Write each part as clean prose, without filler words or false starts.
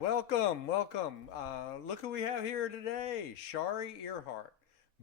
Welcome, welcome. Look who we have here today. Shari Earhart,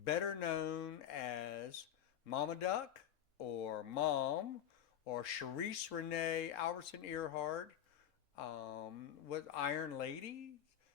better known as Mama Duck or Mom or Charisse Renee Albertson Earhart with Iron Lady.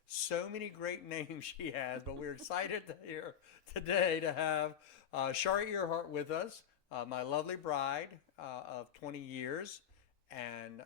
So many great names she has, but we're excited to hear today to have Shari Earhart with us, my lovely bride of 20 years. And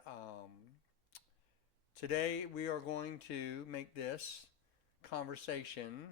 today we are going to make this conversation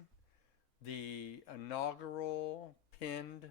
the inaugural pinned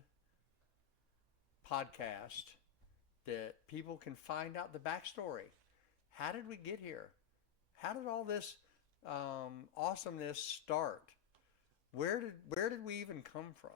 podcast that people can find out the backstory. How did we get here? How did all this awesomeness start? Where did we even come from?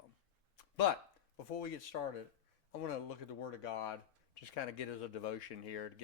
But before we get started, I want to look at the Word of God, just kind of get as a devotion here to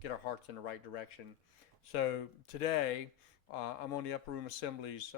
get our hearts in the right direction. So today, I'm on the Upper Room Assemblies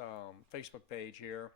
Facebook page here,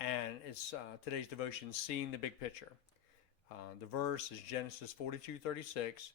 and it's today's devotion, Seeing the Big Picture. The verse is Genesis 42:36,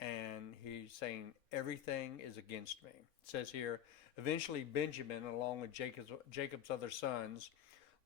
and he's saying, everything is against me. It says here, eventually Benjamin, along with Jacob's other sons,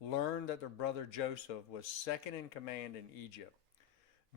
learned that their brother Joseph was second in command in Egypt.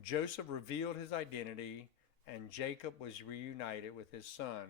Joseph revealed his identity, and Jacob was reunited with his son,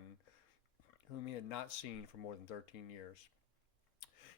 whom he had not seen for more than 13 years.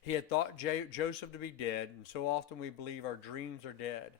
He had thought Joseph to be dead, and so often we believe our dreams are dead.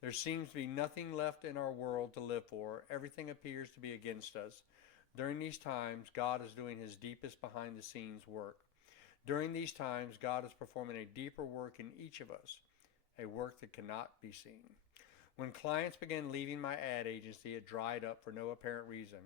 There seems to be nothing left in our world to live for. Everything appears to be against us. During these times, God is doing his deepest behind the scenes work. During these times, God is performing a deeper work in each of us, a work that cannot be seen. When clients began leaving my ad agency, it dried up for no apparent reason.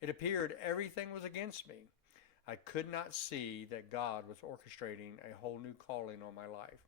It appeared everything was against me. I could not see that God was orchestrating a whole new calling on my life.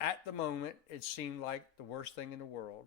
At the moment, it seemed like the worst thing in the world.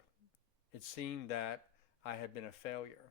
It seemed that I had been a failure.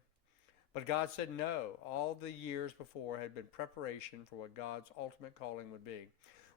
But God said no. All the years before had been preparation for what God's ultimate calling would be.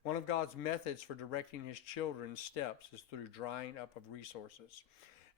One of God's methods for directing his children's steps is through drying up of resources.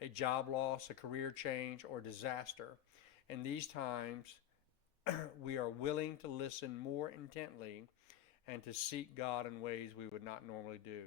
A job loss, a career change, or disaster. In these times, we are willing to listen more intently and to seek God in ways we would not normally do.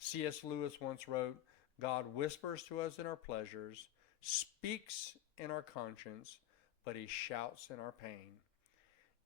C.S. Lewis once wrote, God whispers to us in our pleasures, speaks in our conscience, but he shouts in our pain.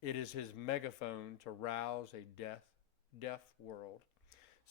It is his megaphone to rouse a deaf world.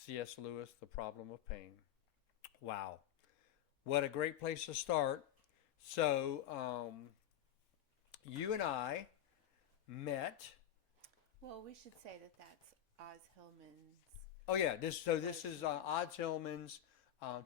C.S. Lewis, The Problem of Pain. Wow. What a great place to start. So, you and I met. Well, we should say that that's Oz Hillman's Oh yeah, this is devotion. Odd Hillman's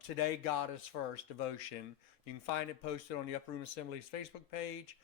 "Today God is First" devotion. You can find it posted on the Upper Room Assemblies Facebook page.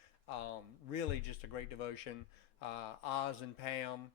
Really, just a great devotion. Oz and Pam,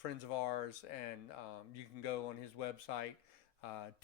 friends of ours, and you can go on his website,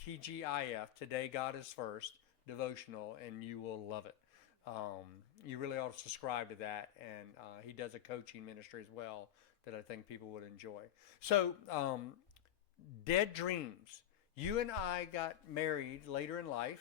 TGIF, Today God is First devotional, and you will love it. You really ought to subscribe to that, and he does a coaching ministry as well that I think people would enjoy. So, Dead Dreams. You and I got married later in life,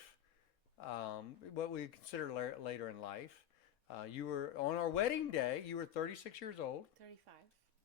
what we consider later in life. You were on our wedding day. You were 36 years old, 35.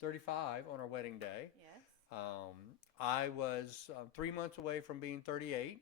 35 on our wedding day. Yes. Um, I was 3 months away from being 38,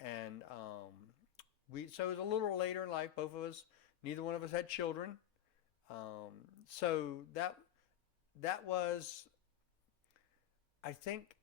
and so it was a little later in life. Both of us, neither one of us had children. Um, so that was, I think,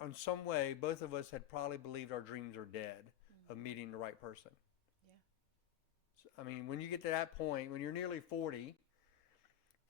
on some way, both of us had probably believed our dreams are dead of Mm-hmm. meeting the right person. Yeah. I mean, when you get to that point, when you're nearly 40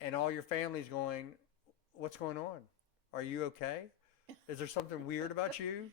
and all your family's going, what's going on? Are you okay? Is there something weird about you?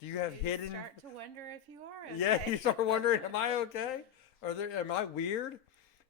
Do you have You hidden? start to wonder if you are Yeah, okay. you start wondering, am I okay? Am I weird?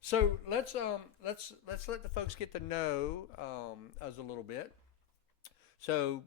So let's let the folks get to know us a little bit. So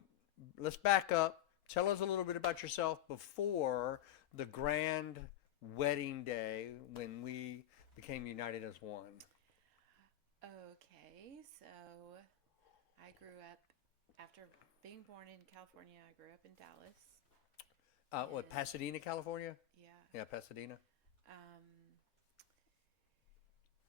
let's back up. Tell us a little bit about yourself before the grand wedding day when we became united as one. Okay, so I grew up after being born in California. I grew up in Dallas, What, and Pasadena, California? yeah, Yeah, Pasadena. um,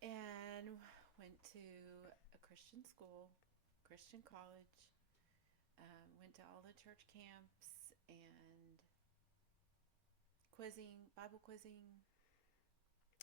and went to a Christian school. Christian college. Went to all the church camps and Bible quizzing.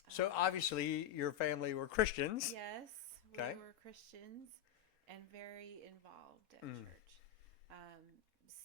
So obviously your family were Christians. Yes, Okay. we were Christians and very involved at church.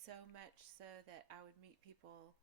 So much so that I would meet people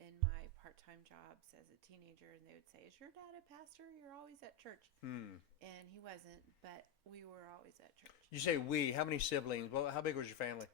in my part-time jobs as a teenager, and they would say, "Is your dad a pastor? You're always at church." And he wasn't, but we were always at church. You say we. How many siblings? Well, how big was your family?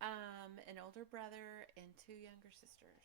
An older brother and 2 younger sisters.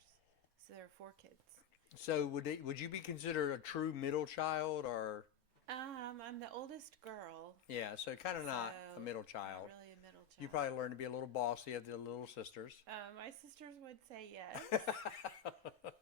So there are 4 kids. So would you be considered a true middle child, or? I'm the oldest girl. Yeah, so kind of not a So, middle Not child. really a middle child. You probably learned to be a little bossy of the little sisters. My sisters would say yes.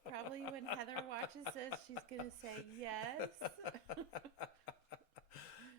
Probably when Heather watches this, she's going to say yes.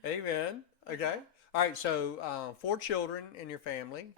Amen. Okay. All right. So 4 children in your family.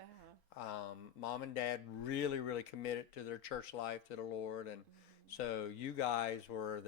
Mom and dad really, really committed to their church life, to the Lord, and so you guys were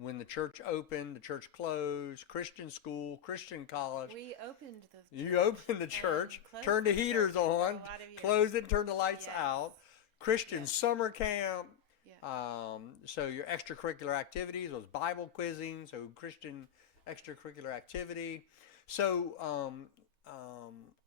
when the church opened, the church closed, Christian school, Christian college. We opened the You opened the church, closed turned the the heaters church for a on, lot of years. closed it, turned the lights Yes. out. Christian Yes. summer camp. Yeah. So your extracurricular activities was Bible quizzing, so Christian extracurricular activity. So,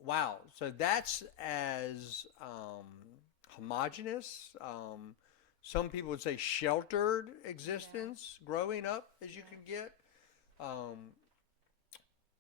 wow. So that's as homogenous. Some people would say sheltered existence growing up as you could get.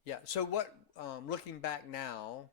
Yeah. So what? Looking back now,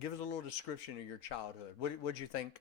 give us a little description of your childhood. What you think?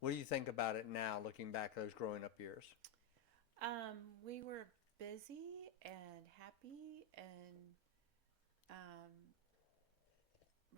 What do you think about it now, looking back those growing up years? We were busy and happy and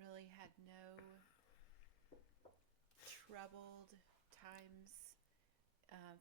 really had no troubled times.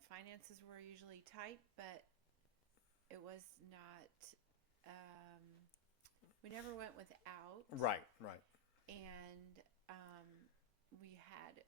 Finances were usually tight, but it was not, we never went without. Right. Right. And we had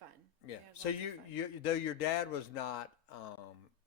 fun. We Yeah. had So lots of fun. though your dad was not,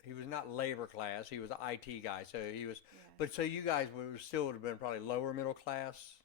he was not labor class. He was an IT guy. So he was, Yeah. but so you guys would have been probably lower middle class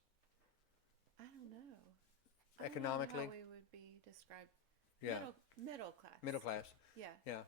I don't know. economically. I don't know how we would be described. Yeah. Middle class. Middle class. Yeah. Yeah.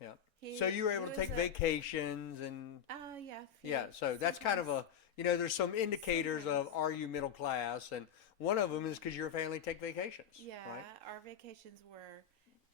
Yeah. He- So you were he able to was take vacations and Yeah. yeah. So that's kind of sometimes. there's some indicators of Sometimes. are you middle class, and one of them is because your family take vacations. Yeah, Right. our vacations were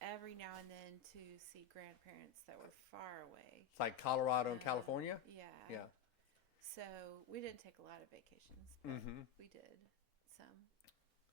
every now and then to see grandparents that were far away. It's like Colorado and Uh, California. Yeah. Yeah. So we didn't take a lot of vacations, but Mm-hmm. we did some.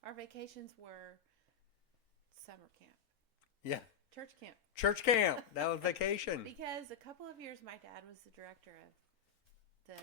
Our vacations were summer camp, Yeah. church camp. Church camp. That was vacation. Because a couple of years my dad was the director of the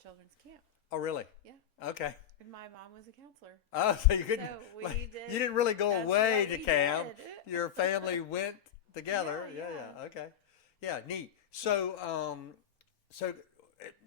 children's camp, Oh, really? Yeah. Okay. and my mom was a counselor. Oh, so you couldn't. So we did. You didn't really go That's away what to we camp. did. Your family went together. Yeah, Yeah. Okay. Yeah. Neat. So,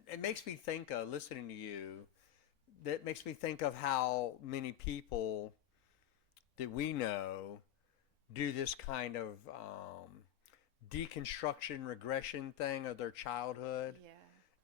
it makes me think of listening to you. That makes me think of how many people that we know do this kind of deconstruction regression thing of their childhood Yeah.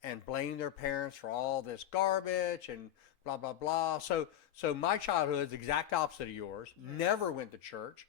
and blame their parents for all this garbage and blah blah blah. So my childhood is the exact opposite of yours. Yes. Never went to church.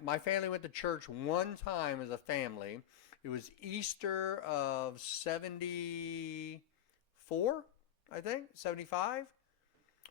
My family went to church one time as a family. It was Easter of 74, I think, 75.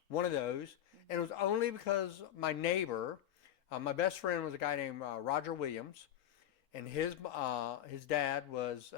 One of those. And it was only because my neighbor, my best friend was a guy named Roger Williams, and his dad was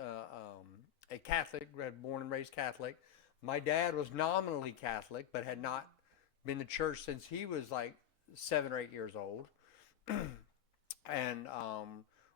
a Catholic, born and raised Catholic. My dad was nominally Catholic, but had not been to church since he was like 7 or 8 years old. And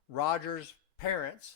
Roger's parents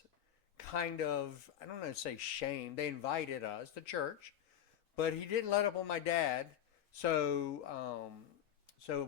kind of, I don't know to say shame, they invited us to church, but he didn't let up on my dad. So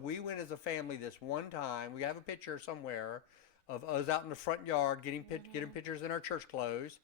we went as a family this one time. We have a picture somewhere of us out in the front yard getting pictures in our church clothes.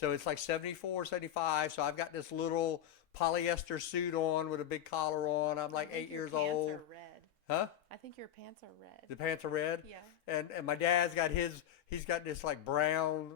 So it's like 74, 75. So I've got this little polyester suit on with a big collar on. I'm like I think 8 your years pants old. Are red. Huh? I think your pants are red. The pants are red. Yeah. And my dad's got he's got this like brown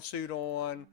suit on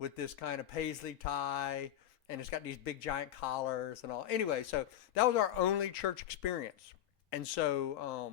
with this kind of paisley tie. and it's got these big giant collars and all. Anyway, so that was our only church experience, and so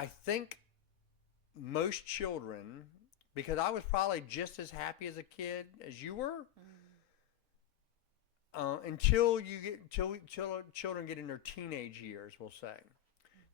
I think most children, because I was probably just as happy as a kid as you were, until you get until children get in their teenage years, we'll say.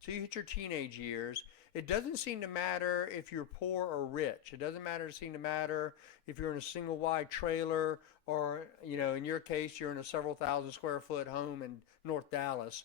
So you hit your teenage years. It doesn't seem to matter if you're poor or rich. It doesn't seem to matter if you're in a single wide trailer or, in your case, you're in a several thousand square foot home in North Dallas.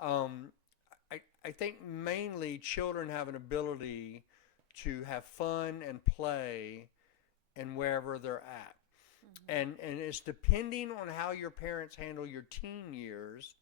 Um, I think mainly children have an ability to have fun and play and wherever they're at. And it's depending on how your parents handle your teen years.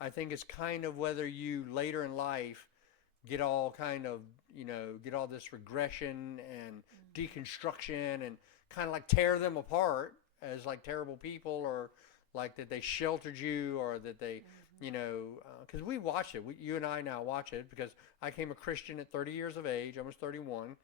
I think it's kind of whether you later in life get all kind of, get all this regression and deconstruction and kind of like tear them apart as like terrible people, or like that they sheltered you, or that they, because we watch it. You and I now watch it because I became a Christian at 30 years of age, almost 31.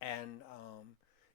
And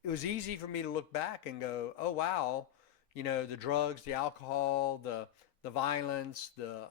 it was easy for me to look back and go, oh, wow, the drugs, the alcohol, the violence, the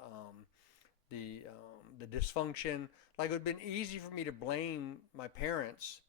dysfunction. Like, it would have been easy for me to blame my parents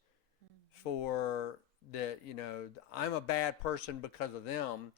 for that, I'm a bad person because of them,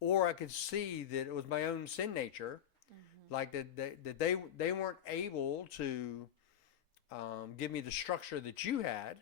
or I could see that it was my own sin nature, like that they weren't able to give me the structure that you had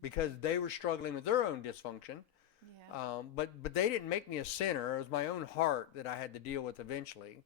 because they were struggling with their own dysfunction. Yeah. But they didn't make me a sinner. It was my own heart that I had to deal with eventually.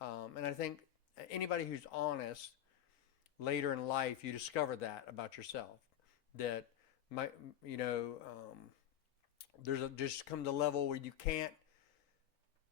And I think anybody who's honest later in life, you discover that about yourself. That just come to a level where you can't.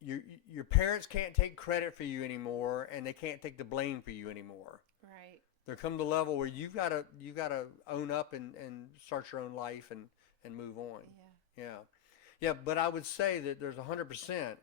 Your parents can't take credit for you anymore, and they can't take the blame for you anymore. Right. There comes the level where you've got to own up and start your own life and move on. Yeah. But I would say that there's 100%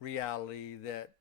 reality that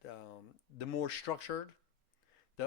the more structured,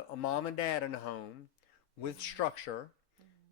a mom and dad in the home with structure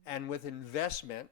and with investment,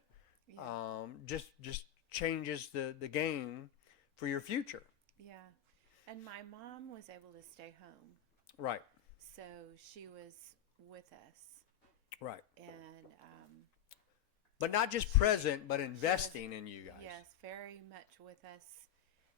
just changes the game for your future. Yeah. And my mom was able to stay home. Right. So she was with us. Right. And but not just present, but investing in you guys. yes, very much with us,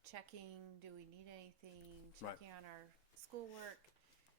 checking, do we need anything, checking on our schoolwork,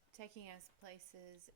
taking us places,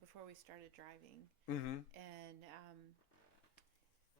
before we started driving. And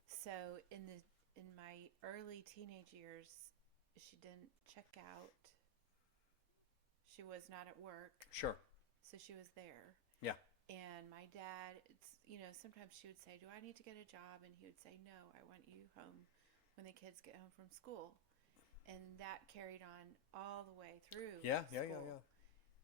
so in my early teenage years, she didn't check out. She was not at work. Sure. So she was there. Yeah. And my dad, sometimes she would say, do I need to get a job? And he would say, no, I want you home when the kids get home from school. And that carried on all the way through Yeah. school.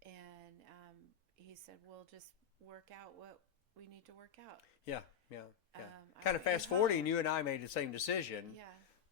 And he said, we'll just work out what we need to work out. Yeah. Kind of fast forwarding, you and I made the same decision. Yeah.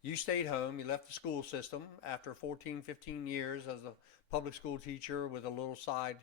You stayed home. You left the school system after 14, 15 years as a public school teacher with a little side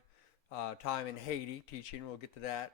time in Haiti teaching. We'll get to that.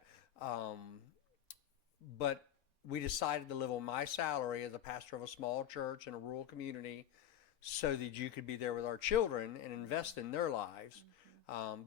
But we decided to live on my salary as a pastor of a small church in a rural community so that you could be there with our children and invest in their lives,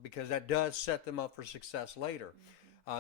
because that does set them up for success later.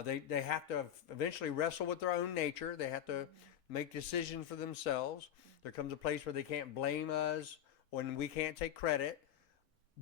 They have to eventually wrestle with their own nature. They have to make decisions for themselves. There comes a place where they can't blame us when we can't take credit.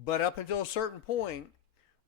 But up until a certain point,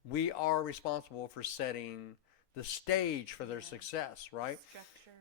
we are responsible for setting the stage for their success, right? Structure.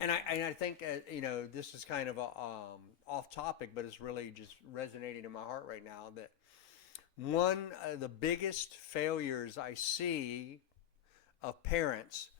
And I think, this is kind of off topic, but it's really just resonating in my heart right now, that one of the biggest failures I see of parents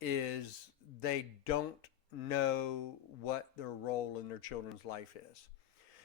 is they don't know what their role in their children's life is.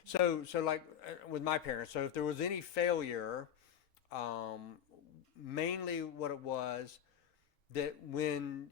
So like with my parents, so if there was any failure, mainly what it was, that when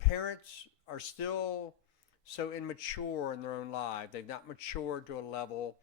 parents are still so immature in their own life, they've not matured to a level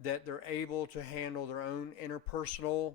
that they're able to handle their own interpersonal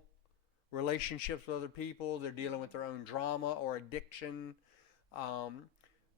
relationships with other people. They're dealing with their own drama or addiction.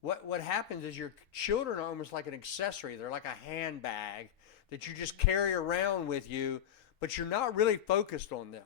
what happens is your children are almost like an accessory. They're like a handbag that you just carry around with you, but you're not really focused on them.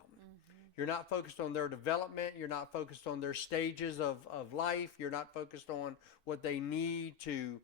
You're not focused on their development. You're not focused on their stages of life. You're not focused on what they need to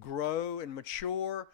grow and mature.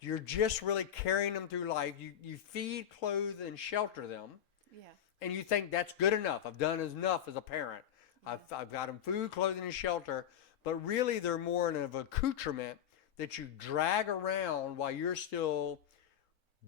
You're just really carrying them through life. You feed, clothe, and shelter them. Yeah. And you think that's good enough. I've done enough as a parent. Yeah. I've got them food, clothing, and shelter. But really, they're more of an accoutrement that you drag around while you're still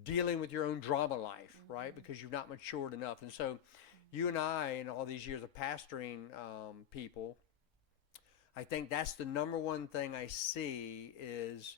dealing with your own drama life, right? Because you've not matured enough. And so you and I, in all these years of pastoring people, I think that's the number one thing I see is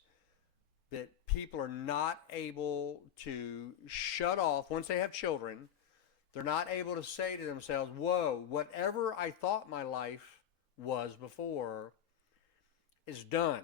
that people are not able to shut off once they have children. They're not able to say to themselves, whoa, whatever I thought my life was before is done,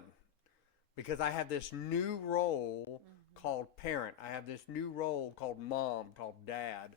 because I have this new role called parent. I have this new role called mom, called dad.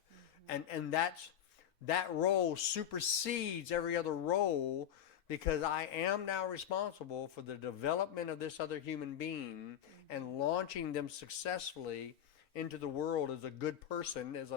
And that role supersedes every other role, because I am now responsible for the development of this other human being and launching them successfully into the world as a good person, as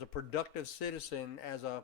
a productive citizen, as a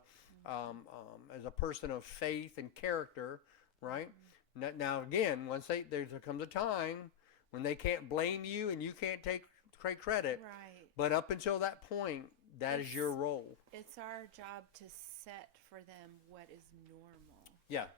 person of faith and character, right? Now again, once there comes a time when they can't blame you and you can't take credit. Right. But up until that point, that is your role. It's our job to set for them what is normal. Yeah.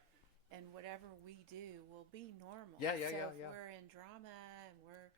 And whatever we do will be normal. Yeah. So if we're in drama and we're,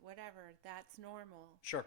whatever, that's normal Sure.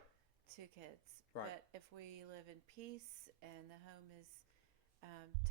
to kids. Right. But if we live in peace and the home is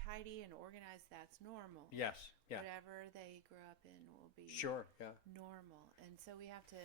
tidy and organized, that's normal. Yes. Yeah. Whatever they grow up in will be Sure. Yeah. normal. And so we have to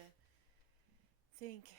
think,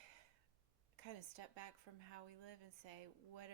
kind of step back from how we live and say, what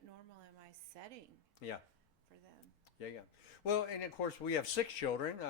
normal am I setting Yeah. for them? Yeah. Well, and of course we have 6 children: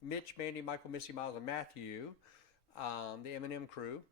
Mitch, Mandy, Michael, Missy, Miles, and Matthew, the M&M crew.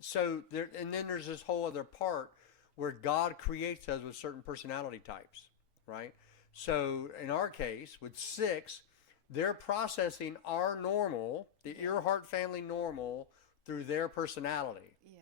So there, and then there's this whole other part where God creates us with certain personality types, right? So in our case, with 6, they're processing our normal, the Earhart family normal, through their personality. Yeah.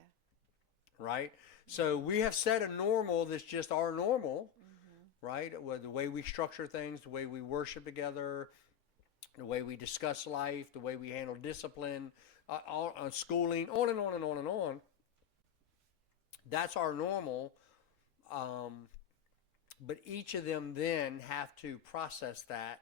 Right? So we have set a normal that's just our normal, right? The way we structure things, the way we worship together, the way we discuss life, the way we handle discipline, schooling, on and on and on and on. That's our normal. But each of them then have to process that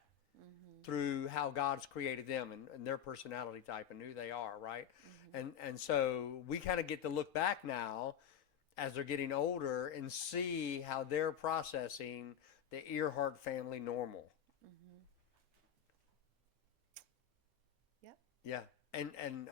through how God's created them and their personality type and who they are, right? And so we kind of get to look back now as they're getting older and see how they're processing the Earhart family normal. Yep. Yeah. And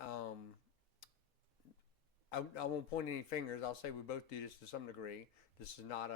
I won't point any fingers. I'll say we both do this to some degree. This is not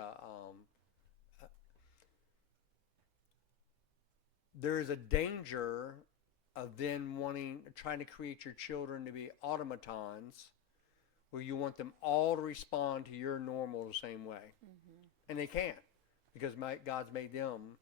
there is a danger of then trying to create your children to be automatons, where you want them all to respond to your normal the same way. And they can't, because God's made them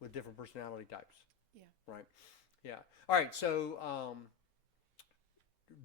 with different personality types. Yeah. Right? Yeah. All right, so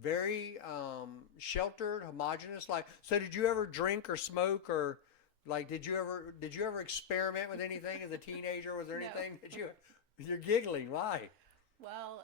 very sheltered, homogenous life. So did you ever drink or smoke, or like did you ever experiment with anything as a teenager? Was there No. anything that you're giggling? Why? Well,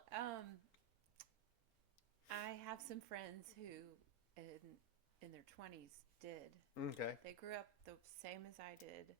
I have some friends who in their 20s did. Okay. They grew up the same as I did,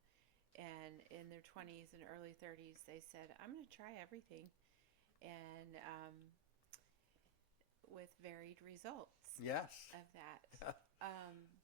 and in their 20s and early 30s, they said, I'm going to try everything, and with varied results Yes. of that.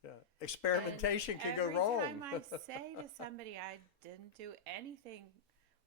Yeah. Experimentation can go wrong. Every time I say to somebody I didn't do anything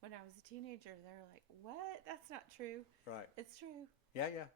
when I was a teenager, they're like, what? That's not true. Right. It's true. Yeah.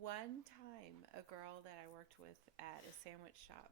One time, a girl that I worked with at a sandwich shop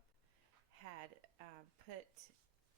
had put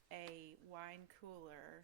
a wine cooler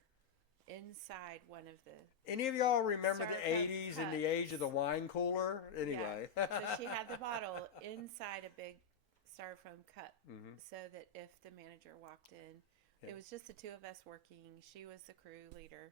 inside one of the... Any of y'all remember the Styrofoam 80s and the age of the wine cooler? Anyway. Yeah. So she had the bottle inside a big styrofoam cup, so that if the manager walked in Yeah. It was just the two of us working. She was the crew leader,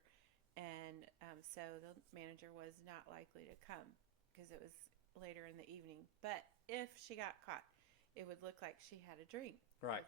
and so the manager was not likely to come because it was later in the evening. But if she got caught, it would look like she had a drink, Right.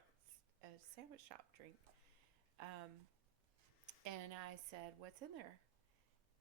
a sandwich shop drink. Um, and I said, "What's in there?"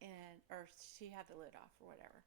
And or she had the lid off or whatever.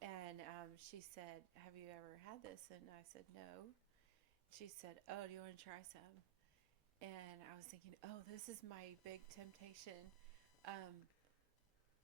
And she said, "Have you ever had this?" And I said, "No." She said, "Oh, do you want to try some?" And I was thinking, "Oh, this is my big temptation." Um,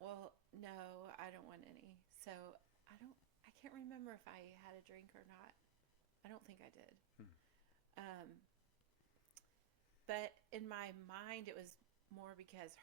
well, no, I don't want any. So I can't remember if I had a drink or not. I don't think I did. Hmm. Um, but in my mind, it was more because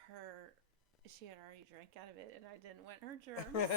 she had already drank out of it, and I didn't want her germs.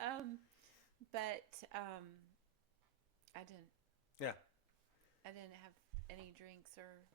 um, but I didn't. Yeah. I didn't have any drinks or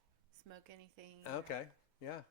smoke anything. Okay. Yeah.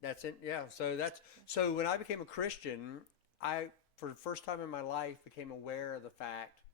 That's it. Yeah. So when I became a Christian, I, for the first time in my life, became aware of the fact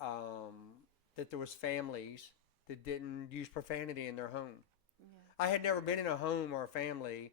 that there was families that didn't use profanity in their home. Yeah. I had never been in a home or a family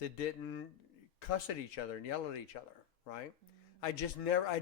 that didn't cuss at each other and yell at each other. Right? I'd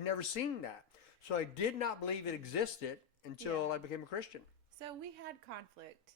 never seen that. So I did not believe it existed until I became a Christian. So we had conflict,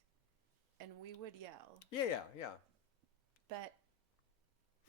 and we would yell. Yeah. But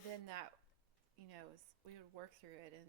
then that, we would work through it, and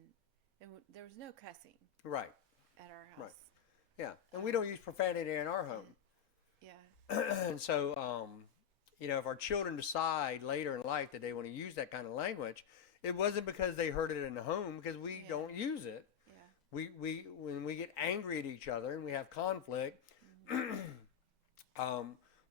there was no cussing Right. at our house. Right. Yeah. And we don't use profanity in our home. Yeah. And so, if our children decide later in life that they want to use that kind of language, it wasn't because they heard it in the home, because we don't use it. Yeah. When we get angry at each other and we have conflict,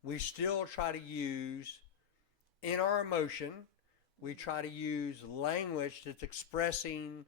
we still try to use, in our emotion, we try to use language that's expressing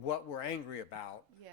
what we're angry about, Yes.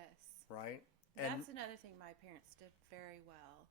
right? That's another thing my parents did very well.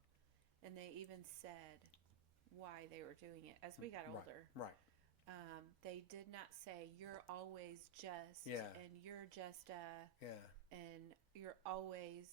And they even said why they were doing it as we got older. Right. They did not say, "You're always just," Yeah. and "You're just a," Yeah. and "You're always."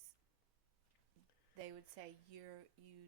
They would say, "You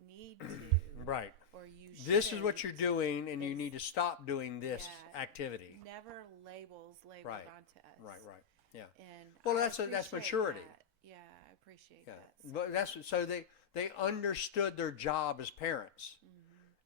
need to," Right. or "You should." This is what you're doing, and you It's- need to stop doing this Yeah. activity. Never labeled Right. onto us. Right. Yeah. And Well, I that's appreciate maturity. that. Yeah, I appreciate Yeah. that. But that's so they understood their job as parents,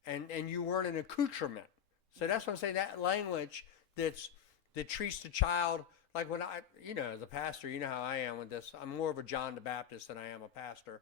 and you weren't an accoutrement. So that's what I'm saying. That language that treats the child like, when I, as a pastor, you know how I am with this. I'm more of a John the Baptist than I am a pastor,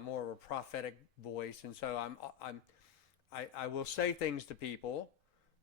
more of a prophetic voice, and so I will say things to people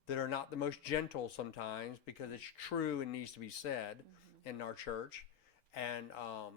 that are not the most gentle sometimes, because it's true and needs to be said in our church. And I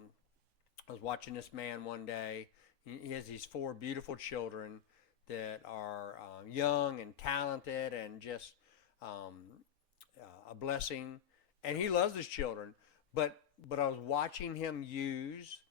was watching this man one day. He has these 4 beautiful children that are young and talented and just a blessing. And he loves his children. But I was watching him use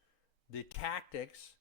the tactics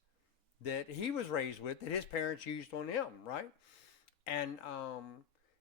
that he was raised with, that his parents used on him, right? And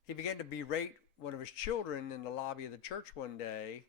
he began to berate one of his children in the lobby of the church one day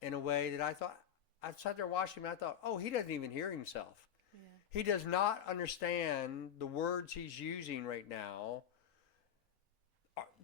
in a way that I sat there watching him, and I thought, oh, he doesn't even hear himself. Yeah. He does not understand the words he's using right now.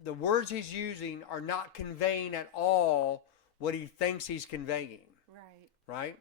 The words he's using are not conveying at all what he thinks he's conveying. Right. Right?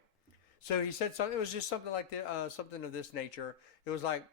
So he said something. It was just something like something of this nature. It was like,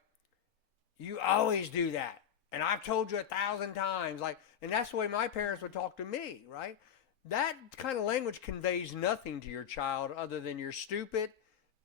"You always do that, and I've told you 1,000 times." And that's the way my parents would talk to me, right? That kind of language conveys nothing to your child other than you're stupid,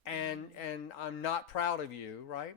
and I'm not proud of you, right?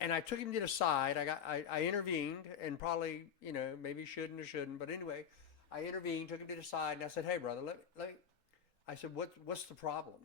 And I took him to the side. I intervened, and probably, maybe shouldn't or shouldn't, but anyway, I intervened, took him to the side, and I said, "Hey, brother, I said, what's the problem?"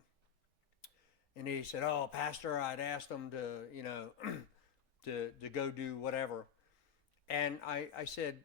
And he said, "Oh, Pastor, I'd asked him to, to go do whatever." And I said,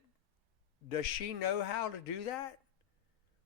"Does she know how to do that?"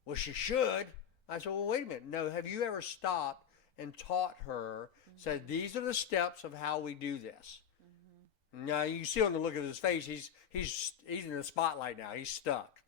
"Well, she should." I said, "Well, wait a minute. No, have you ever stopped and taught her, said, these are the steps of how we do this?" Now, you see on the look of his face, he's in the spotlight now. He's stuck.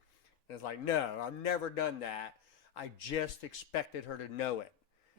And it's like, no, I've never done that. I just expected her to know it.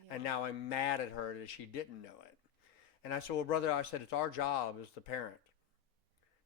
Yeah. And now I'm mad at her that she didn't know it. And I said, "Well, brother," I said, "it's our job as the parent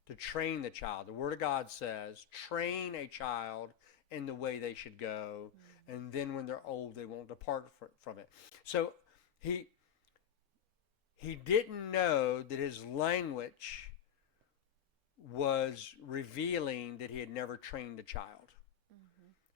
to train the child. The Word of God says, train a child in the way they should go, and then when they're old, they won't depart from it. So he didn't know that his language was revealing that he had never trained a child.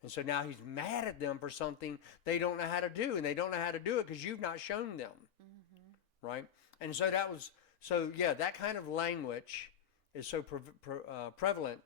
And so now he's mad at them for something they don't know how to do, and they don't know how to do it because you've not shown them, right? And so that kind of language is so prevalent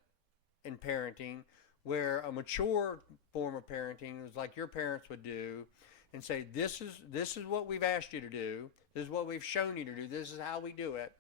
in parenting, where a mature form of parenting is like your parents would do, and say, this is what we've asked you to do, this is what we've shown you to do, this is how we do it.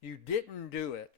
You didn't do it,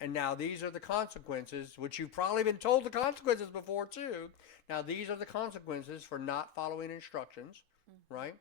and now these are the consequences, which you've probably been told the consequences before too. Now these are the consequences for not following instructions, right?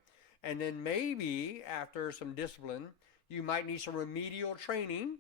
And then maybe after some discipline, you might need some remedial training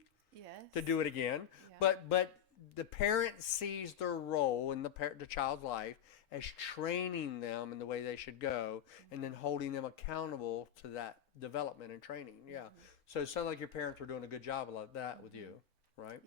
to do it again. Yeah. But the parent sees their role in the child's life as training them in the way they should go, and then holding them accountable to that development and training. Yeah. So it sounds like your parents were doing a good job of that with you, right?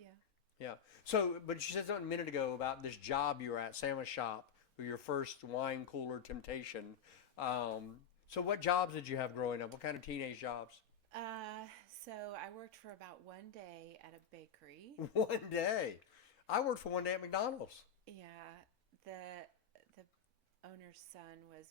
Yeah. So, but you said something a minute ago about this job you were at, Sandwich Shop, with your first wine cooler temptation. So what jobs did you have growing up? What kind of teenage jobs? So I worked for about one day at a bakery. One day? I worked for one day at McDonald's. Yeah. The owner's son was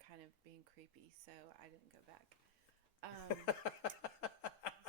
kind of being creepy, so I didn't go back.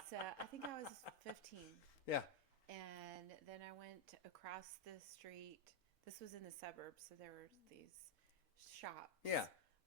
So I think I was 15. Yeah. And then I went across the street. This was in the suburbs, so there were these shops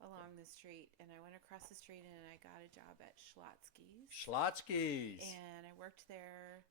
along the street. And I went across the street and I got a job at Schlotzsky's. Schlotzsky's. And I worked there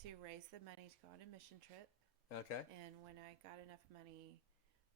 to raise the money to go on a mission trip. Okay. And when I got enough money,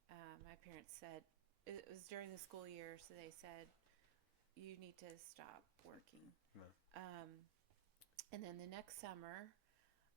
my parents said, it was during the school year, so they said, you need to stop working. No. And then the next summer,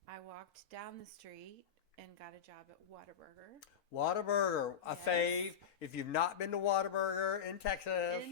I walked down the street and got a job at Whataburger. Whataburger, a fave. If you've not been to Whataburger in Texas.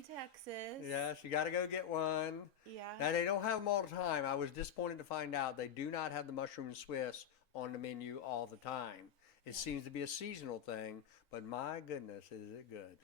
Yes, you got to go get one. Yeah. Now, they don't have them all the time. I was disappointed to find out they do not have the mushroom Swiss on the menu all the time. It seems to be a seasonal thing, but my goodness, is it good.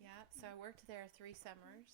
Yeah, so I worked there 3 summers,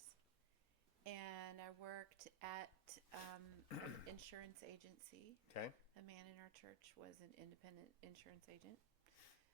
and I worked at an insurance agency. Okay. A man in our church was an independent insurance agent.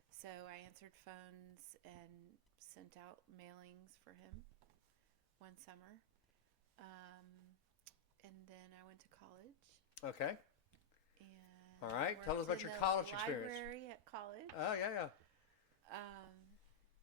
So I answered phones and sent out mailings for him one summer. And then I went to college. Okay. And all right. Tell us about your college experience. Library at college. Oh, yeah.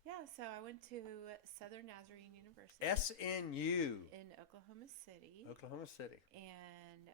Yeah, so I went to Southern Nazarene University. SNU. In Oklahoma City. Oklahoma City. And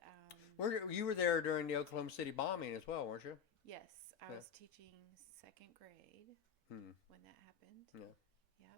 you were there during the Oklahoma City bombing as well, weren't you? Yes, I was teaching 2nd grade when that happened. Yeah. Yep.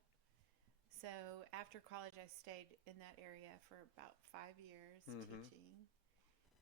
So after college, I stayed in that area for about 5 years teaching,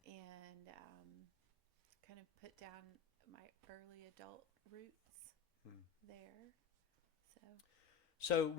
and kind of put down my early adult roots there. So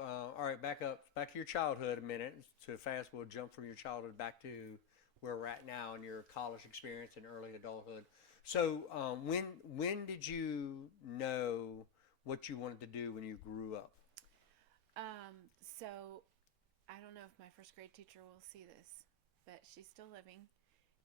all right, back to your childhood a minute. So fast, we'll jump from your childhood back to where we're at now in your college experience and early adulthood. So when did you know what you wanted to do when you grew up? So I don't know if my 1st grade teacher will see this, but she's still living,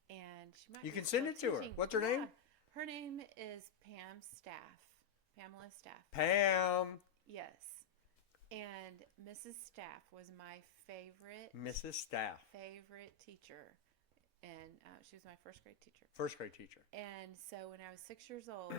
and she might. You can send it to her. What's her name? Her name is Pam Staff. Pamela Staff. Pam. Yes. And Mrs. Staff was my favorite. Mrs. Staff. Favorite teacher. And she was my 1st grade teacher. 1st grade teacher. And so when I was 6 years old,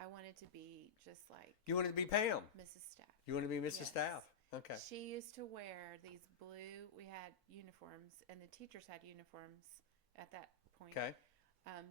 I wanted to be just like. You wanted to be Pam? Mrs. Staff. You wanted to be Mrs. Staff? Okay. She used to wear these blue, we had uniforms, and the teachers had uniforms at that point. Okay.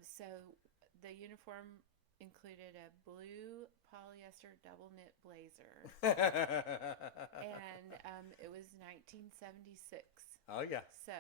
So the uniform included a blue polyester double knit blazer. And it was 1976. Oh, yeah. So,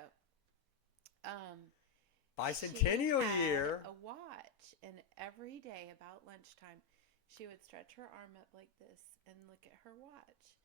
bicentennial year. A watch, and every day about lunchtime, she would stretch her arm up like this and look at her watch,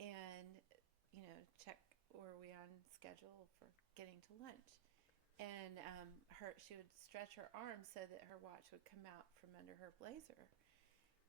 and check were we on schedule for getting to lunch. and she would stretch her arms so that her watch would come out from under her blazer.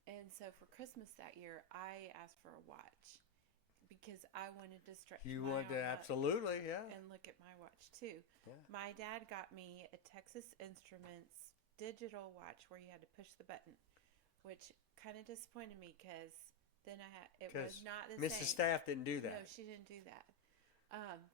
And so for Christmas that year, I asked for a watch because I wanted to stretch You my want to arm up absolutely, yeah. and look at my watch too. Yeah. My dad got me a Texas Instruments digital watch where you had to push the button, which kind of disappointed me because then it was not the Mrs. same. Staff didn't do No, that. she didn't do that.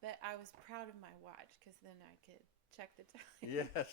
But I was proud of my watch because then I could check the time. Yes.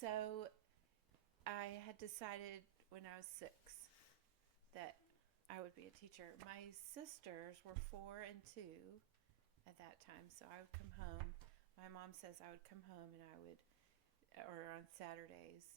So I had decided when I was 6 that I would be a teacher. My sisters were 4 and 2 at that time, so I would come home. My mom says I would come home and I would, or on Saturdays,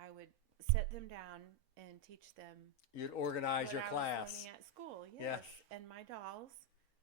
I would set them down and teach them. You'd organize what your I class. was learning at school, Yes. And my dolls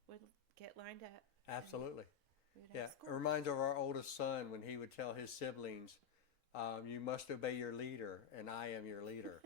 would get lined up. Absolutely. We would Yeah. have It school. reminds of our oldest son when he would tell his siblings, you must obey your leader, and I am your leader.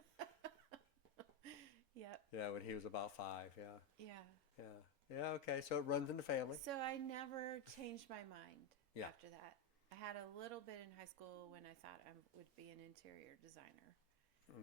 Yep. Yeah, when he was about 5. Yeah. Yeah. Yeah. Yeah. Okay. So it runs in the family. So I never changed my mind Yeah. after that. I had a little bit in high school when I thought I would be an interior designer,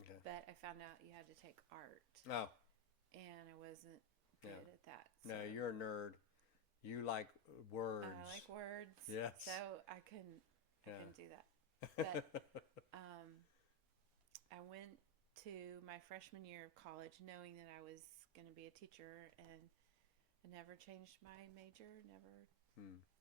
Okay. but I found out you had to take art, Oh, and I wasn't Yeah. good at that. no, So you're a nerd. You like words. I like words. Yes. So I couldn't do that. I went to my freshman year of college knowing that I was going to be a teacher, and I never changed my major, never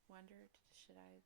wondered, should I?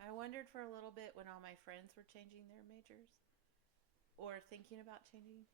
I wondered for a little bit when all my friends were changing their majors or thinking about changing.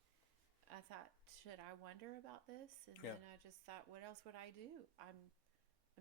I thought, should I wonder about this? And Yeah. then I just thought, what else would I do? I'm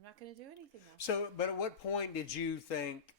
not going to do anything else. So, but at what point did you think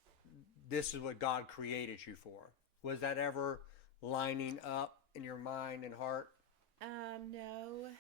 this is what God created you for? Was that ever lining up in your mind and heart? No.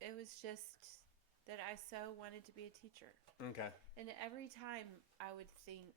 It was just that I so wanted to be a teacher. Okay. And every time I would think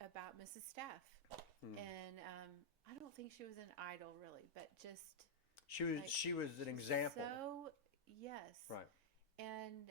about Mrs. Staff. And I don't think she was an idol really, but just she was an example. So, yes. Right. And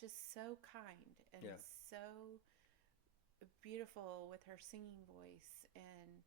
just so kind and Yeah. so beautiful with her singing voice. And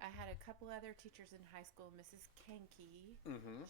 I had a couple other teachers in high school. Mrs. Kenke,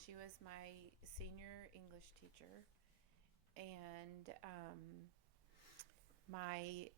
she was my senior English teacher. And my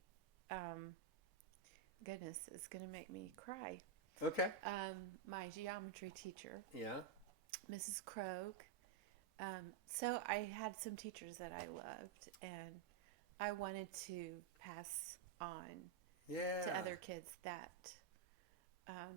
goodness, it's going to make me cry. Okay. My geometry teacher, Yeah. Mrs. Krog. So I had some teachers that I loved, and I wanted to pass on Yeah. to other kids that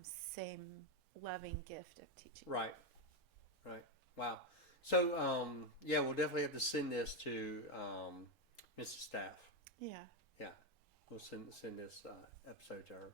same loving gift of teaching. Right. Right. Wow. So, yeah, we'll definitely have to send this to Mrs. Staff. Yeah. Yeah. We'll send this episode to her.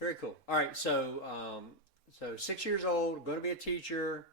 Very cool. All right. So, 6 years old, going to be a teacher.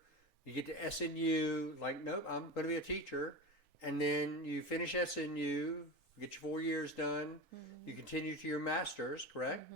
You get to SNU. Like, nope, I'm going to be a teacher. And then you finish SNU, get your 4 years done. You continue to your master's, correct?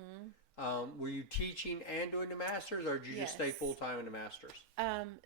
Were you teaching and doing the master's, or did you just stay Yes. full-time in the master's?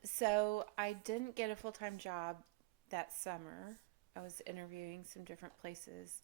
So I didn't get a full-time job that summer. I was interviewing some different places.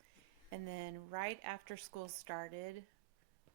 And then right after school started,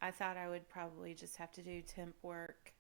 I thought I would probably just have to do temp work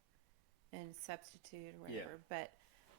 and substitute or whatever. But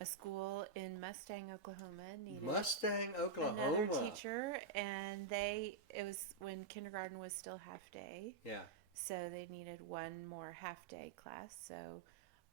a school in Mustang, Oklahoma needed Mustang, Oklahoma. another teacher. And it was when kindergarten was still half day. Yeah. So they needed one more half-day class. So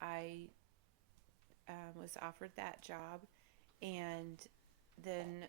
I was offered that job. And then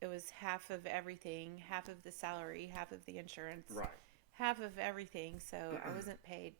it was half of everything, half of the salary, half of the insurance, Right. half of everything. So I wasn't paid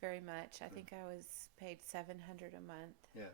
very much. I think I was paid $700 a month Yeah.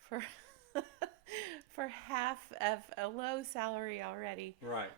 for for half of a low salary already. Right.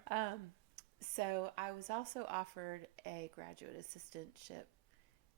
So I was also offered a graduate assistantship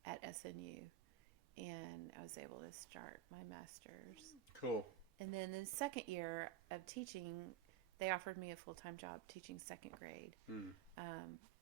at SNU, and I was able to start my master's. Cool. And then the second year of teaching, they offered me a full-time job teaching second grade.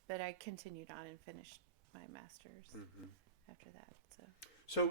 But I continued on and finished my master's after that. So,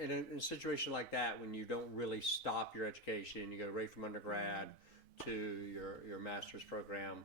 in a situation like that, when you don't really stop your education, you go right from undergrad to your master's program,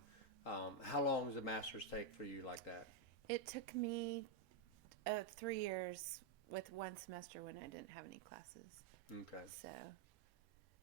How long does a master's take for you like that? It took me 3 years with one semester when I didn't have any classes. Okay.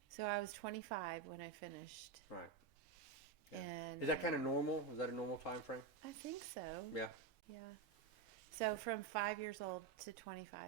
So I was 25 when I finished. Right. Yeah. And Is that kind of normal? Is that a normal time frame? I think so. Yeah. Yeah. So from 5 years old to 25,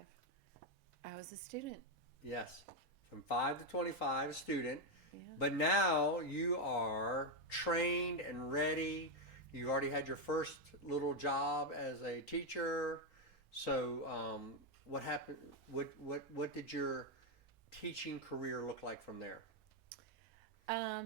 I was a student. Yes. From 5 to 25, a student. Yeah. But now you are trained and ready. You already had your first little job as a teacher. So what happened? What did your teaching career look like from there?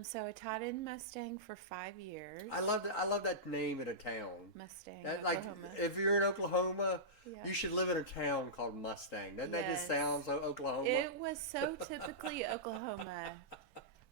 So I taught in Mustang for 5 years. I love that name of a town. Mustang, That, like, Oklahoma. if you're in Oklahoma, Yeah. you should live in a town called Mustang. Doesn't that just Yes. sound so Oklahoma? It was so typically Oklahoma.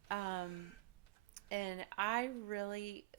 And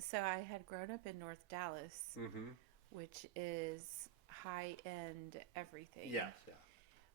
so I had grown up in North Dallas, Mm-hmm. which is high end everything. Yes. Yeah.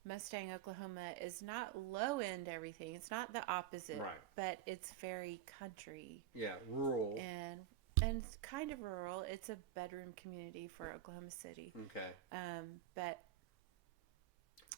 Mustang, Oklahoma is not low end everything. It's not the opposite, Right. but it's very country Yeah. Rural. and kind of rural. It's a bedroom community for Oklahoma City. Okay.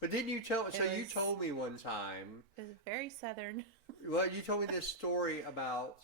But didn't you tell? So you was- told me one time. it was very southern. Well, you told me this story about.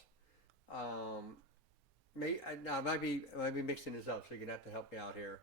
I might be mixing this up, so you're gonna have to help me out here.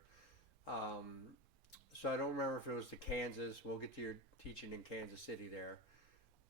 So I don't remember if it was to Kansas. We'll get to your teaching in Kansas City there,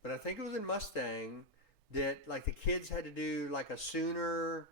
but I think it was in Mustang that like the kids had to do like a Sooner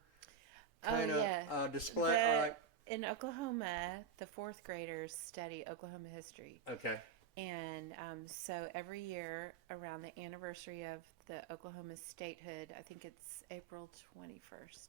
kind of display. In Oklahoma, the fourth graders study Oklahoma history. Okay. And so every year around the anniversary of the Oklahoma statehood, I think it's April 21st.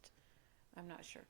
I'm not sure.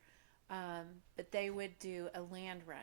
But they would do a land run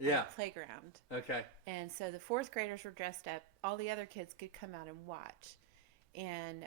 on Yeah. the playground. Okay. And so the fourth graders were dressed up. All the other kids could come out and watch. And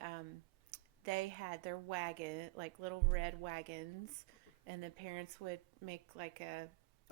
they had their wagon, like little red wagons. And the parents would make like A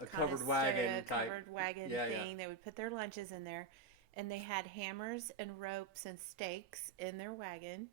covered wagon type. covered wagon Yeah, thing. yeah. They would put their lunches in there, and they had hammers and ropes and stakes in their wagon.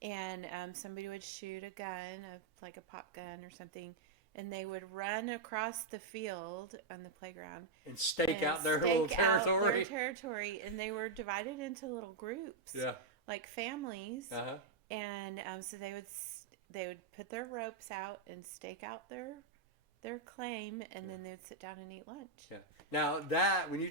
And somebody would shoot a gun, like a pop gun or something, and they would run across the field on the playground And stake and out their stake little out territory. their territory, and they were divided into little groups, Yeah. like families. Uh-huh. And so they would put their ropes out and stake out their claim, and then they would sit down and eat lunch. Yeah. Now when you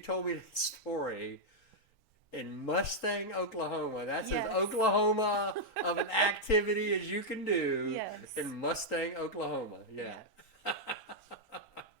told me that story in Mustang, Oklahoma, that's Yes. as Oklahoma of an activity as you can do Yes. in Mustang, Oklahoma. Yeah.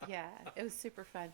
Yeah, it was super fun.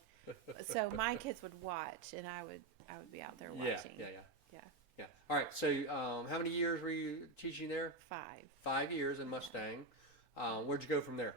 So my kids would watch, and I would be out there watching. Yeah. All right. So how many years were you teaching there? 5. 5 years in Mustang. Where'd you go from there?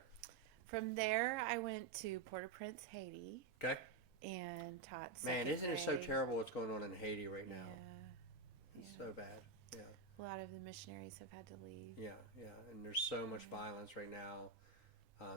From there, I went to Port-au-Prince, Haiti, Okay. and taught Man, second isn't it so grade. terrible what's going on in Haiti right now? Yeah, It's so bad. Yeah. a lot of the missionaries have had to leave. Yeah. And there's so much violence right now.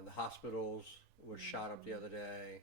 The hospitals was shot up the other day.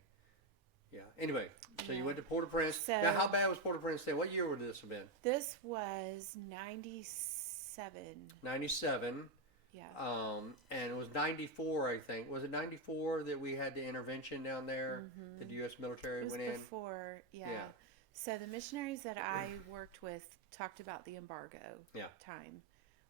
Yeah. Anyway, so you Yeah. went to Port-au-Prince. So- Now, how bad was Port-au-Prince then? What year would this have been? This was 97. 97. Yeah. And it was 94, I think. Was it 94 that we had the intervention down there? Mhm. That the U.S. military It was went in? before, Yeah. So the missionaries that I worked with talked about the embargo Yeah. time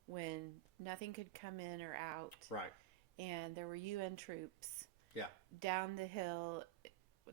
when nothing could come in or out, Right. and there were UN troops Yeah. down the hill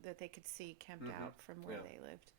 that they could see camped Mhm. out from where Yeah. they lived.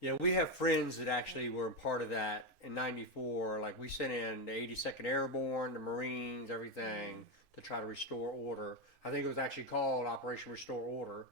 Yeah, we have friends that actually were part of that in 94. Like, we sent in the 82nd Airborne, the Marines, everything to try to restore order. I think it was actually called Operation Restore Order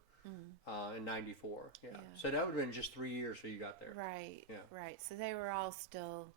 in 94. Yeah. So that would have been just 3 years till you got there. Right, Yeah. right. So they were all still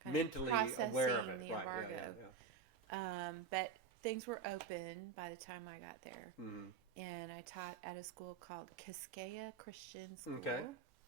kind Mentally of processing aware of it. the Right. embargo. But things were open by the time I got there. Mm-hmm. And I taught at a school called Kiskea Christian School. Okay.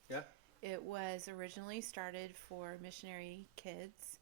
Yeah. It was originally started for missionary kids,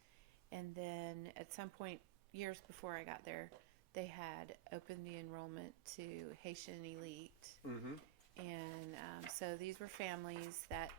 and then at some point, years before I got there, they had opened the enrollment to Haitian Elite. Mm-hmm. And so these were families that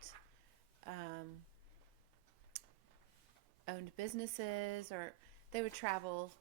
owned businesses, or they would travel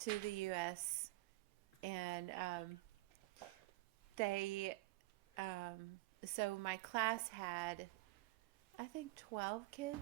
to the U.S. And they, so my class had, I think, 12 kids.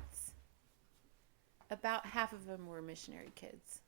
About half of them were missionary kids.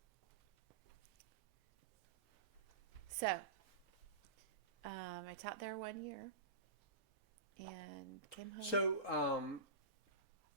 So I taught there 1 year and came home. So,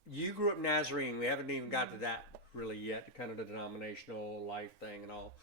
you grew up Nazarene. We haven't even got to that really yet, kind of the denominational life thing and all.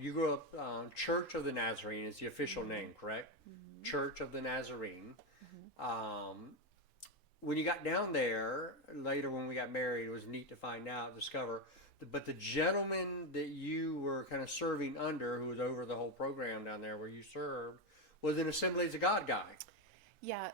You grew up Church of the Nazarene is the official name, correct? Church of the Nazarene. When you got down there, later when we got married, it was neat to discover. But the gentleman that you were kind of serving under, who was over the whole program down there where you served, was an Assemblies of God guy. Yeah,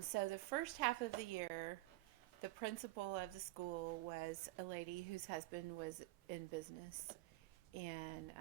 so the first half of the year, the principal of the school was a lady whose husband was in business. And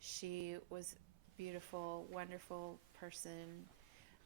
she was a beautiful, wonderful person.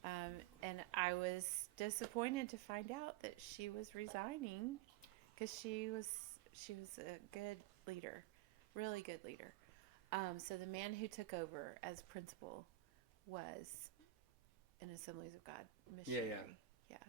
And I was disappointed to find out that she was resigning because she was a good leader, really good leader. So the man who took over as principal was an Assemblies of God missionary. Yeah.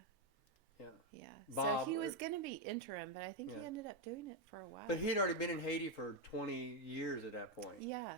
Bob, So he was going to be interim, but I think he ended up doing it for a while. But he'd already been in Haiti for 20 years at that point. Yeah.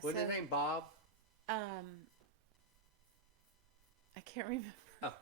What's his name, Bob? I can't remember. Oh.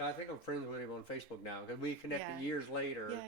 I think I'm friends with him on Facebook now because we connected years later.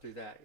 Through that.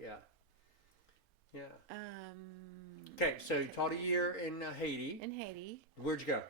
Okay, so you taught a year in Haiti. In Haiti. Where'd you go?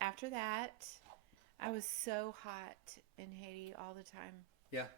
After that, I was so hot in Haiti all the time. Yeah.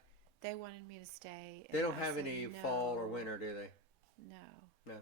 They wanted me to stay. They don't have any fall or winter, do they? No. No.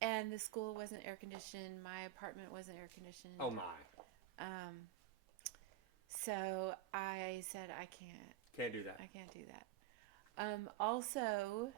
And the school wasn't air conditioned. My apartment wasn't air conditioned. Oh my. So I said, I can't. Can't do that. I can't do that. Also,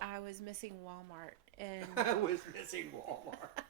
I was missing Walmart, and I was missing Walmart.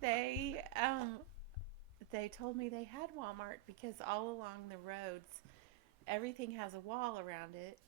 They told me they had Walmart because all along the roads, everything has a wall around it.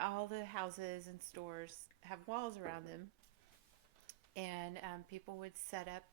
All the houses and stores have walls around them, and people would set up.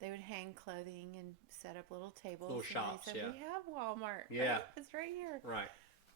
They would hang clothing and set up little tables. Little shops, they said, we have Walmart. Yeah. Right? It's right here. Right.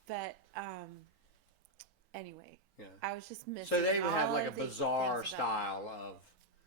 But anyway, I was just missing. So they would have like a these bizarre things about style of.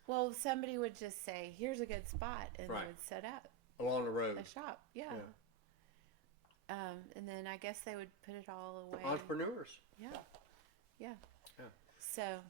Well, somebody would just say, here's a good spot, and Right. they would set up Along the road. a shop. Yeah. And then I guess they would put it all away. Entrepreneurs. Yeah. So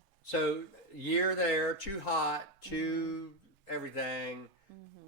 year there, too hot, too everything.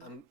I'm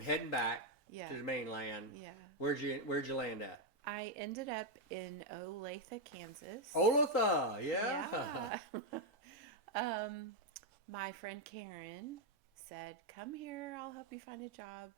heading back to the mainland. Yeah. Where'd you land at? I ended up in Olathe, Kansas. Olathe, yeah. My friend Karen said, "Come here. I'll help you find a job."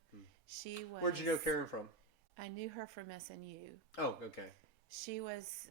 She was. Where'd you know Karen from? I knew her from SNU. Oh, okay. She was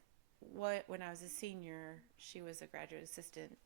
when I was a senior. She was a graduate assistant,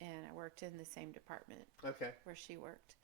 and I worked in the same department. Okay. Where she worked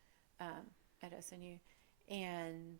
at SNU, and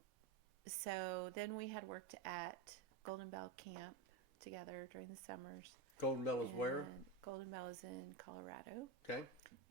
so then we had worked at Golden Bell Camp together during the summers. Golden Bell is where? Golden Bell is in Colorado. Okay.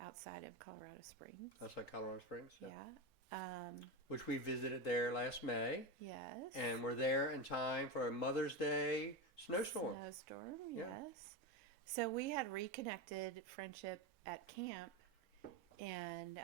Outside of Colorado Springs. Outside Colorado Springs. Yeah. Which we visited there last May. Yes. And we're there in time for a Mother's Day snowstorm. Yes. So we had reconnected friendship at camp and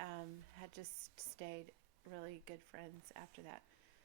had just stayed really good friends after that.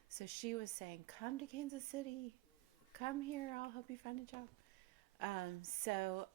So she was saying, come to Kansas City. Come here. I'll help you find a job. So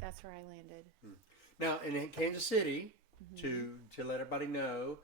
that's where I landed. Now, in Kansas City, to let everybody know,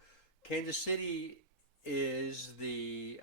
Kansas City is the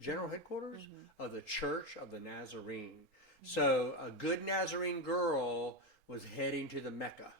general headquarters of the Church of the Nazarene. So a good Nazarene girl was heading to the Mecca.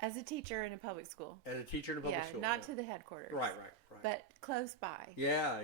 As a teacher in a public school. As a teacher in a public school. Not to the headquarters. Right. But close by. Yeah.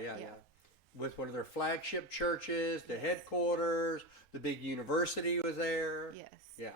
With one of their flagship churches, the headquarters, the big university was there. Yes. Yeah.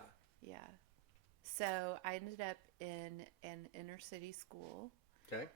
So I ended up in an inner city school. Okay.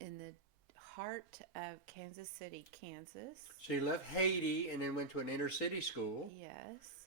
In the heart of Kansas City, Kansas. So you left Haiti and then went to an inner city school. Yes.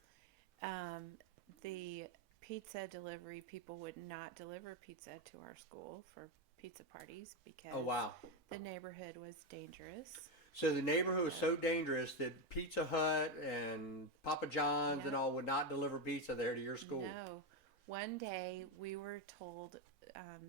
the pizza delivery people would not deliver pizza to our school for pizza parties because Oh, wow. the neighborhood was dangerous. So the neighborhood was Yeah. so dangerous that Pizza Hut and Papa John's and Yep. all would not deliver pizza there to your school. No. One day we were told,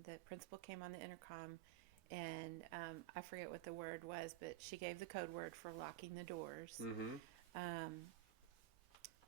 the principal came on the intercom, and I forget what the word was, but she gave the code word for locking the doors. Mm-hmm. Um,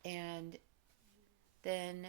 and then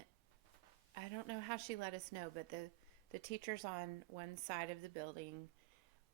I don't know how she let us know, but the teachers on one side of the building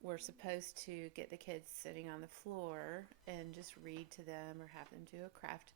were supposed to get the kids sitting on the floor and just read to them or have them do a craft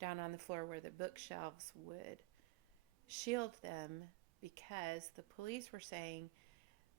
down on the floor where the bookshelves would shield them, because the police were saying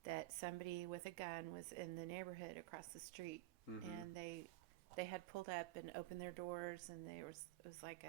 that somebody with a gun was in the neighborhood across the street, Mm-hmm. and they had pulled up and opened their doors, and it was like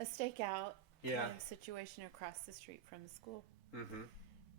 a stakeout Yeah. kind of situation across the street from the school. Mm-hmm.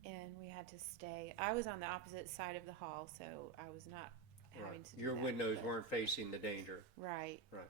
And we had to stay. I was on the opposite side of the hall, so I was not having to do Your that, windows but- weren't facing the danger. right. Right.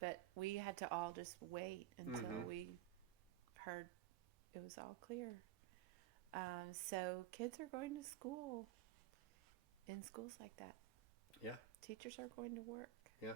But we had to all just wait until Mhm. we heard it was all clear. So kids are going to school in schools like that. Yeah. Teachers are going to work. Yeah.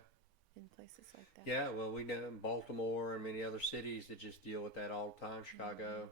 In places like that. Yeah, well, we know in Baltimore and many other cities that just deal with that all the time. Chicago,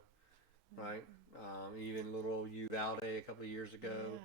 right? Even little Uvalde a couple of years ago. Yeah.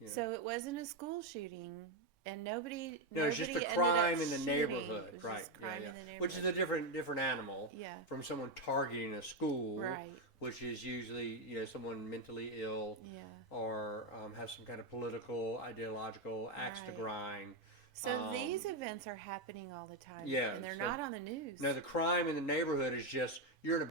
you know. So it wasn't a school shooting, and nobody. No, it's just a ended up crime in the shooting. neighborhood, It was right? just crime yeah, in the yeah. neighborhood. Which is a different animal Yeah. from someone targeting a school, Right. which is usually someone mentally ill Yeah. or has some kind of political, ideological axe to Right. grind. So these events are happening all the time. Yeah, And they're so- not on the news. Now, the crime in the neighborhood is just you're in a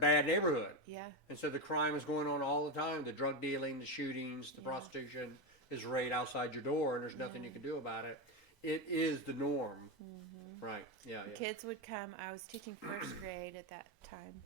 bad neighborhood. Yeah. And so the crime is going on all the time. The drug dealing, the shootings, the Yeah. prostitution is right outside your door, and there's nothing Yeah. you can do about it. It is the norm. Mm-hmm. Right. Yeah. The Yeah. kids would come. I was teaching first grade at that time.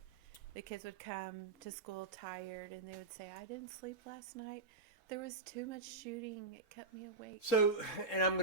The kids would come to school tired, and they would say, "I didn't sleep last night. There was too much shooting. It kept me awake." So, and I'm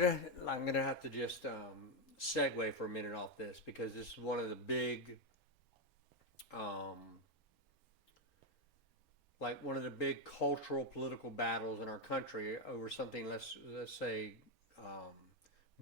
gonna have to just segue for a minute off this because this is one of the big, like one of the big cultural political battles in our country over something. Let's say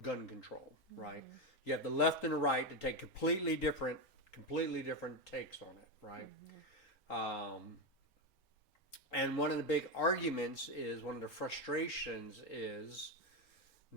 gun control, right? You have the left and the right to take completely different takes on it, right? And one of the big arguments is, one of the frustrations is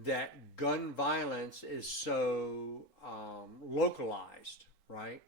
that gun violence is so localized, right?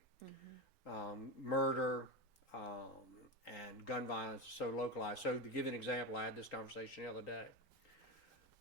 Murder and gun violence is so localized. So to give you an example, I had this conversation the other day.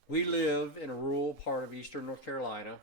We live in a rural part of eastern North Carolina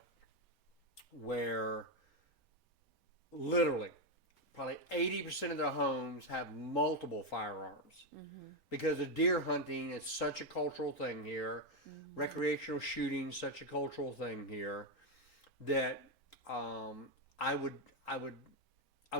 where literally probably 80% of the homes have multiple firearms because the deer hunting is such a cultural thing here. Recreational shooting is such a cultural thing here that I would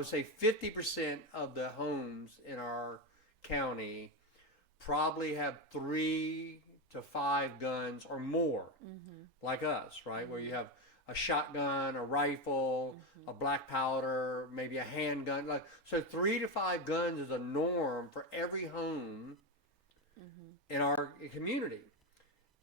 say 50% of the homes in our county probably have 3 to 5 guns or more, like us, right? Where you have a shotgun, a rifle, a black powder, maybe a handgun. So 3 to 5 guns is a norm for every home in our community.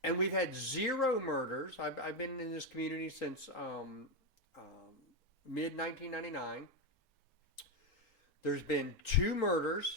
And we've had 0 murders. I've been in this community since mid-1999. There's been 2 murders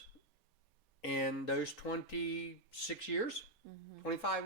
in those 26 years. 25.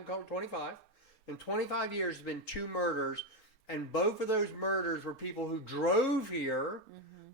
In 25 years, there's been 2 murders. And both of those murders were people who drove here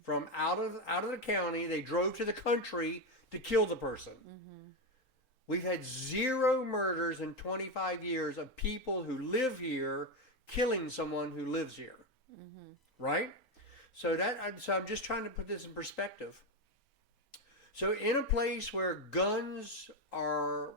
from out of the county. They drove to the country to kill the person. We've had 0 murders in 25 years of people who live here killing someone who lives here. Right? So I'm just trying to put this in perspective. So in a place where guns are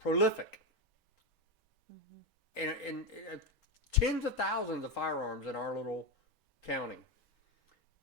prolific, and tens of thousands of firearms in our little county,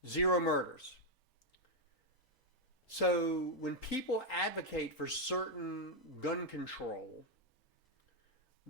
0 murders. So when people advocate for certain gun control,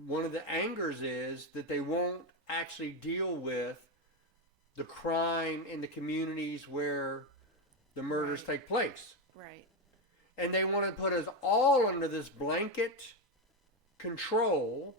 one of the angers is that they won't actually deal with the crime in the communities where the murders Right. take place. Right. And they want to put us all under this blanket control.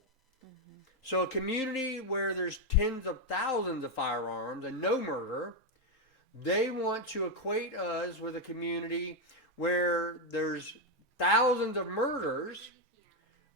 So a community where there's tens of thousands of firearms and no murder, they want to equate us with a community where there's thousands of murders,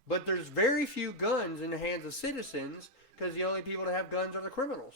but there's very few guns in the hands of citizens because the only people that have guns are the criminals.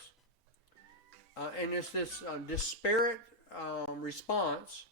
And it's this disparate response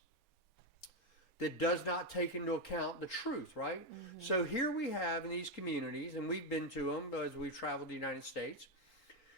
that does not take into account the truth, right? So here we have in these communities, and we've been to them as we've traveled the United States,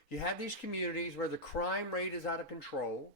you have these communities where the crime rate is out of control,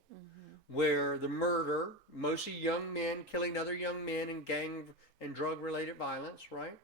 where the murder, mostly young men killing other young men in gang and drug-related violence, right,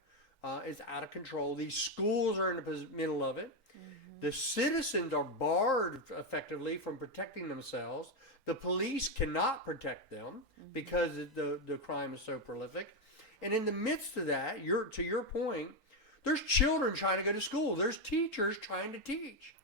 is out of control. These schools are in the middle of it. The citizens are barred effectively from protecting themselves. The police cannot protect them because the crime is so prolific. And in the midst of that, to your point, there's children trying to go to school. There's teachers trying to teach.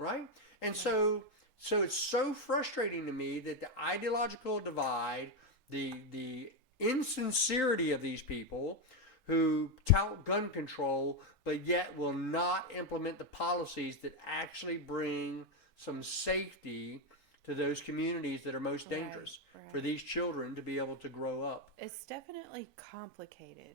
Right? And so it's so frustrating to me that the ideological divide, the insincerity of these people who tout gun control but yet will not implement the policies that actually bring some safety to those communities that are most dangerous for these children to be able to grow up. It's definitely complicated.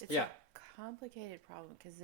It's Yeah. a complicated problem because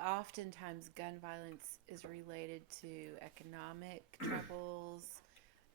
oftentimes gun violence is related to economic troubles,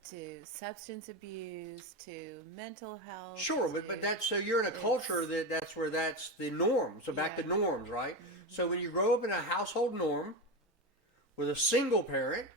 to substance abuse, to mental health. Sure, but that's so you're in a culture that's where that's the norm. So back to norms, right? So when you grow up in a household norm with a single parent,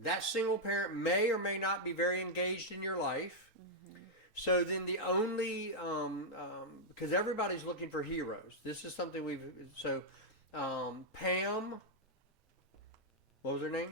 that single parent may or may not be very engaged in your life. So then the only, because everybody's looking for heroes. This is something Pam, what was her name?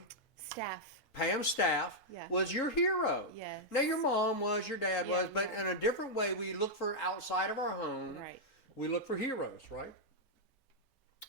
Pam Staff was your hero. Yes. Now your mom was, your dad was, but in a different way, we look for outside of our home. Right. We look for heroes, right?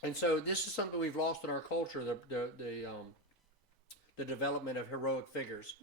And so this is something we've lost in our culture: the development of heroic figures,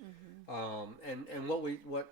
and what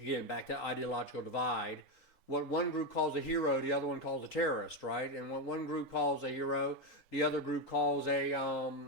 again back to ideological divide. What one group calls a hero, the other one calls a terrorist, right? And what one group calls a hero, the other group calls an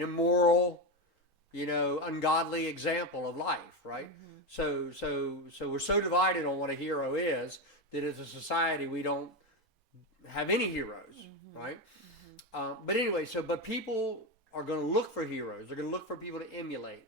immoral, ungodly example of life, right? So we're so divided on what a hero is that as a society we don't have any heroes, right? But anyway, but people are going to look for heroes. They're going to look for people to emulate.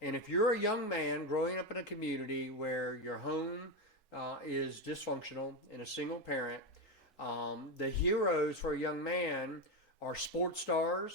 And if you're a young man growing up in a community where your home is dysfunctional and a single parent, the heroes for a young man are sports stars.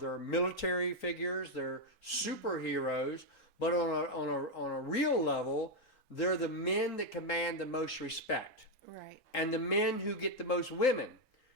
They're military figures. They're superheroes. But on a real level, they're the men that command the most respect. Right. And the men who get the most women.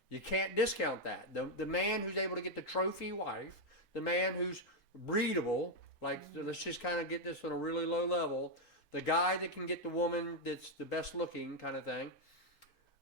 You can't discount that. The man who's able to get the trophy wife, the man who's breedable, let's just kind of get this on a really low level, the guy that can get the woman that's the best looking kind of thing.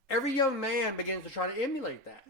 Every young man begins to try to emulate that.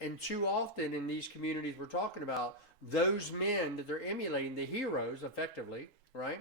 And too often in these communities we're talking about, those men that they're emulating, the heroes effectively, right?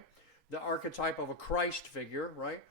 The archetype of a Christ figure, right?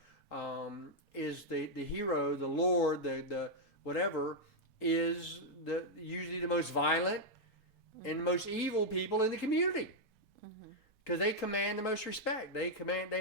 Is the hero, the Lord, the whatever, is usually the most violent and the most evil people in the community. Because they command the most respect. They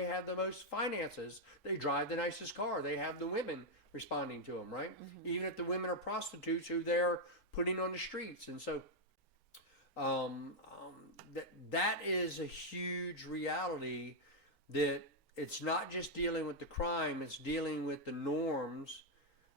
have the most finances. They drive the nicest car. They have the women responding to them, right? Even if the women are prostitutes who they're putting on the streets. And so that is a huge reality, that it's not just dealing with the crime, it's dealing with the norms,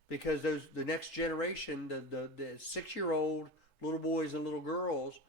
because the next generation, the 6-year-old little boys and little girls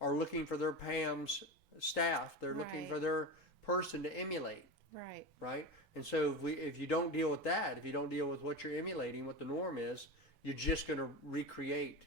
are looking for their Pam's Staff. They're looking for their person to emulate. Right? And so if you don't deal with that, if you don't deal with what you're emulating, what the norm is, you're just going to recreate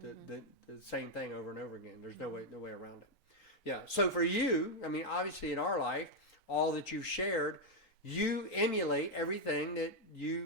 the same thing over and over again. There's no way around it. Yeah. So for you, I mean, obviously in our life, all that you've shared, you emulate everything that you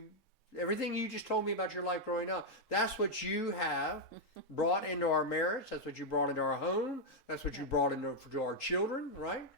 everything you just told me about your life growing up, that's what you have brought into our marriage. That's what you brought into our home. That's what you brought into to our children, right?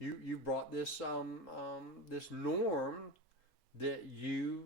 You brought this this norm that you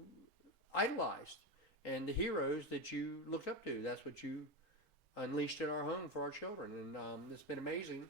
idolized, and the heroes that you looked up to. That's what you unleashed in our home for our children, and it's been amazing.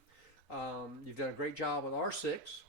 You've done a great job with our six.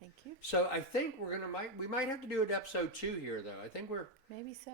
Thank you. So I think we might have to do an episode 2 here, though. I think we're Maybe so.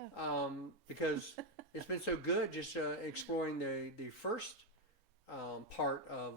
because it's been so good just exploring the first part of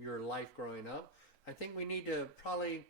your life growing up. I think we need to probably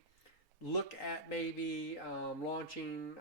look at maybe launching.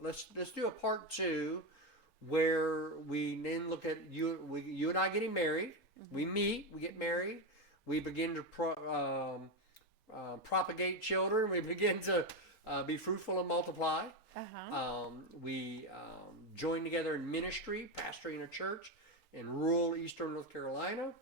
Let's do a part 2 where we then look at you and I getting married. We meet, we get married, we begin to propagate children. We begin to be fruitful and multiply. We join together in ministry, pastoring a church in rural eastern North Carolina.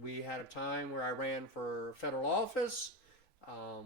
We had a time where I ran for federal office.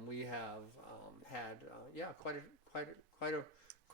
We have had quite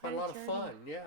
a lot of fun. Yeah.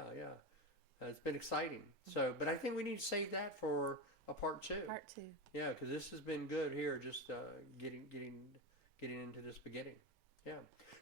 It's been exciting. So, but I think we need to save that for a part 2. Part 2. Yeah, because this has been good here, just getting into this beginning. Yeah.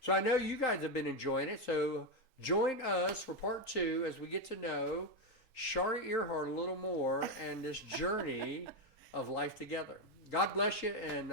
So I know you guys have been enjoying it. So join us for part 2 as we get to know Shari Earhart a little more and this journey of life together. God bless you, and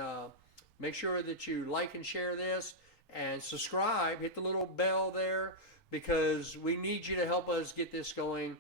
make sure that you like and share this and subscribe. Hit the little bell there because we need you to help us get this going.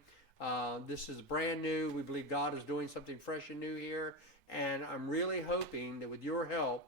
This is brand new. We believe God is doing something fresh and new here, and I'm really hoping that with your help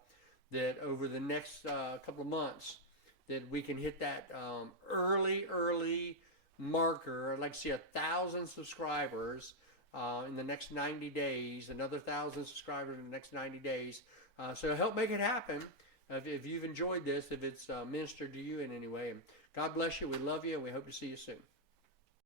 that over the next couple of months that we can hit that early marker. I'd like to see 1,000 subscribers in the next 90 days, another 1,000 subscribers in the next 90 days. So help make it happen if you've enjoyed this, if it's ministered to you in any way. And God bless you. We love you, and we hope to see you soon.